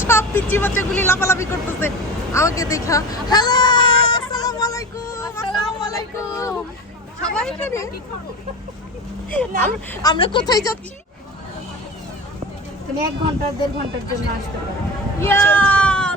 সব পিচ্চি বাচ্চাগুলি লাফালাফি করতেছে আমাকে দেখা। হ্যালো, আসসালামু আলাইকুম। আসসালামু আলাইকুম। সবাই এখানে? আমরা কোথায় যাচ্ছি? তুমি 1 ঘন্টা 1.5 ঘন্টার জন্য আসতে পারো। ইয়া,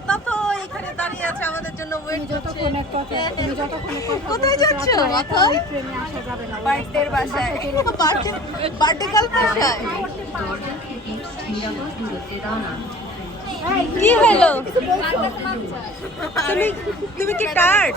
তা তো এখানে দাঁড়িয়ে আছে আমাদের জন্য ওয়েট করছে। তুমি যতক্ষণ কোথায় যাচ্ছ? ওই ট্রেনে আসা যাবে না। বার্থডের বাসায়। বার্থডে কাল বাসায়। কি হলো? তুমি কি টায়ার্ড?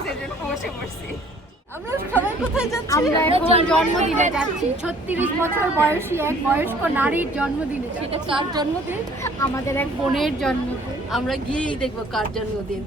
আমরা সবাই কোথায় যাচ্ছি? আমরা এখন জন্মদিনে যাচ্ছি। 36 বছর বয়সী এক বয়স্ক নারীর জন্মদিনে। সেটা কার জন্মদিন? আমাদের এক বোনের জন্মদিন। আমরা গিয়েই দেখবো কার জন্মদিন।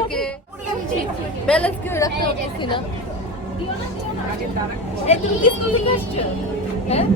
ওকে, ব্যালেন্স করে রাখতে পারছি না। এই তুমি কি স্কুল থেকে আসছো? হ্যাঁ,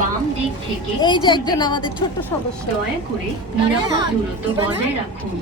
বাম দিক থেকে এই যে একজন আমাদের ছোট্ট সদস্য। দয়া করে নিরাপদ দূরত্ব বজায় রাখুন।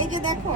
এই যে দেখো,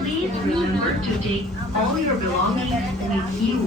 Please remember to take all your belongings with you.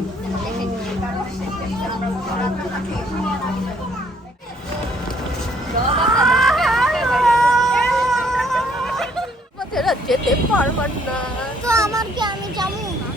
বাচ্চারা যেতে পারবেন না। তো আমার কি, আমি যাবো না।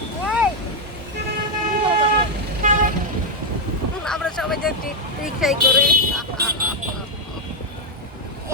আমরা সবাই যাচ্ছি রিক্সায় করে।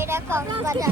এটা কক্সবাজার।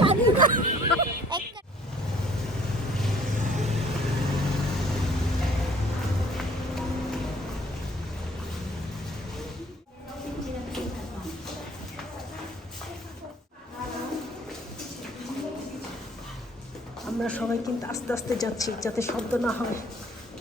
আমরা সবাই কিন্তু আস্তে আস্তে যাচ্ছি যাতে শব্দ না হয়,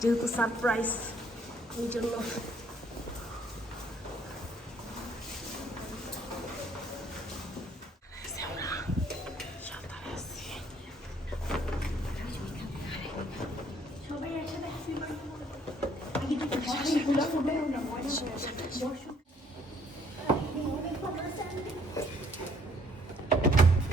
যেহেতু সারপ্রাইজ এই জন্য।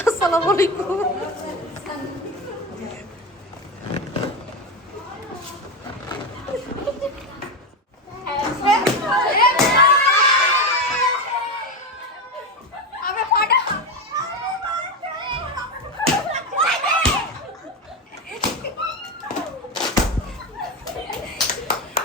আসসালামু আলাইকুম।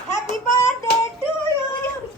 Happy birthday to you,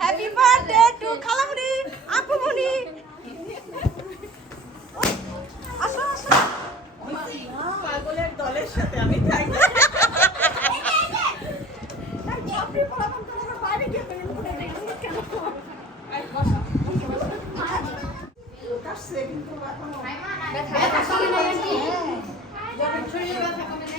happy birthday to খালামুনি, আপুমুনি। আসো আসো। পাগলের দলের সাথে আমি থাকি।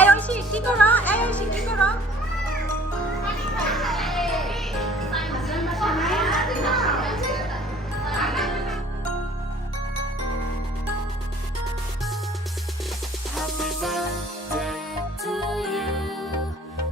এই ঐশী কি করো? এই ঐশী কি করো?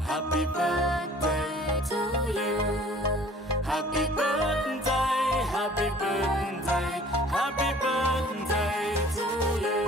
Happy birthday to you. Happy birthday, happy birthday, happy birthday to you.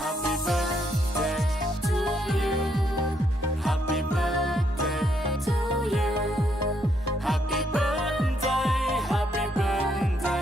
Happy birthday to you. Happy birthday to you. Happy birthday, happy birthday,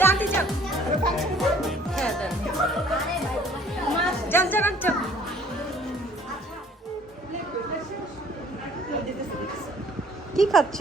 জানতে চান? হ্যাঁ, যান যান যান। কি খাচ্ছ?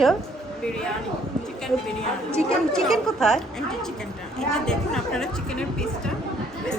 Biryani, chicken biryani. Chicken. Chicken কোথায়? এই যে চিকেনটা, এই যে দেখুন আপনারা চিকেনের পিসটা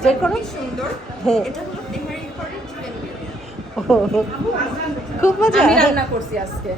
বের করো। সুন্দর। হ্যাঁ। এটা হলো তেহারি করে চিকেন বিরিয়ানি। ও, খুব মজা। আমি রান্না করছি আজকে।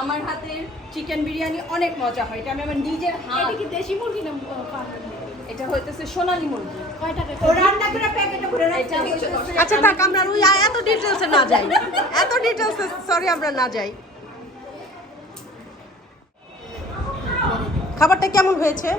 আমার হাতের চিকেন বিরিয়ানি অনেক মজা হয়। এটা আমি আমার নিজের হাত। এটা কি দেশি মুরগি না এটা হইতেছে সোনালী মুরগি। কয় টাকা? ও রান্না করে প্যাকেটে ভরে রাখছে। এটা হইতেছে আচ্ছা থাক, আমরা ওই এত ডিটেলসে না যাই, এত ডিটেলসে সরি আমরা না যাই। খাবারটা কেমন হয়েছে?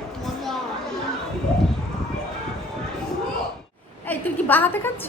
এই তুমি কি বাহাতে খাচ্ছ?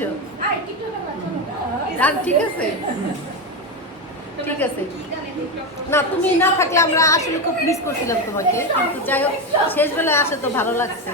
ঠিক আছে ঠিক আছে। না তুমি না থাকলে আমরা আসলে খুব মিস করছিলাম তোমাকে, কিন্তু যাই হোক শেষ বেলায় আসে তো ভালো লাগছে।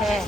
হ্যাঁ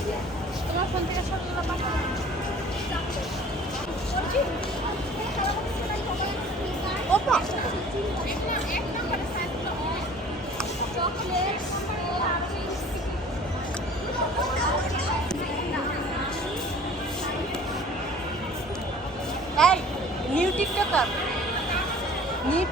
নিউ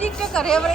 টিকটকার এবারে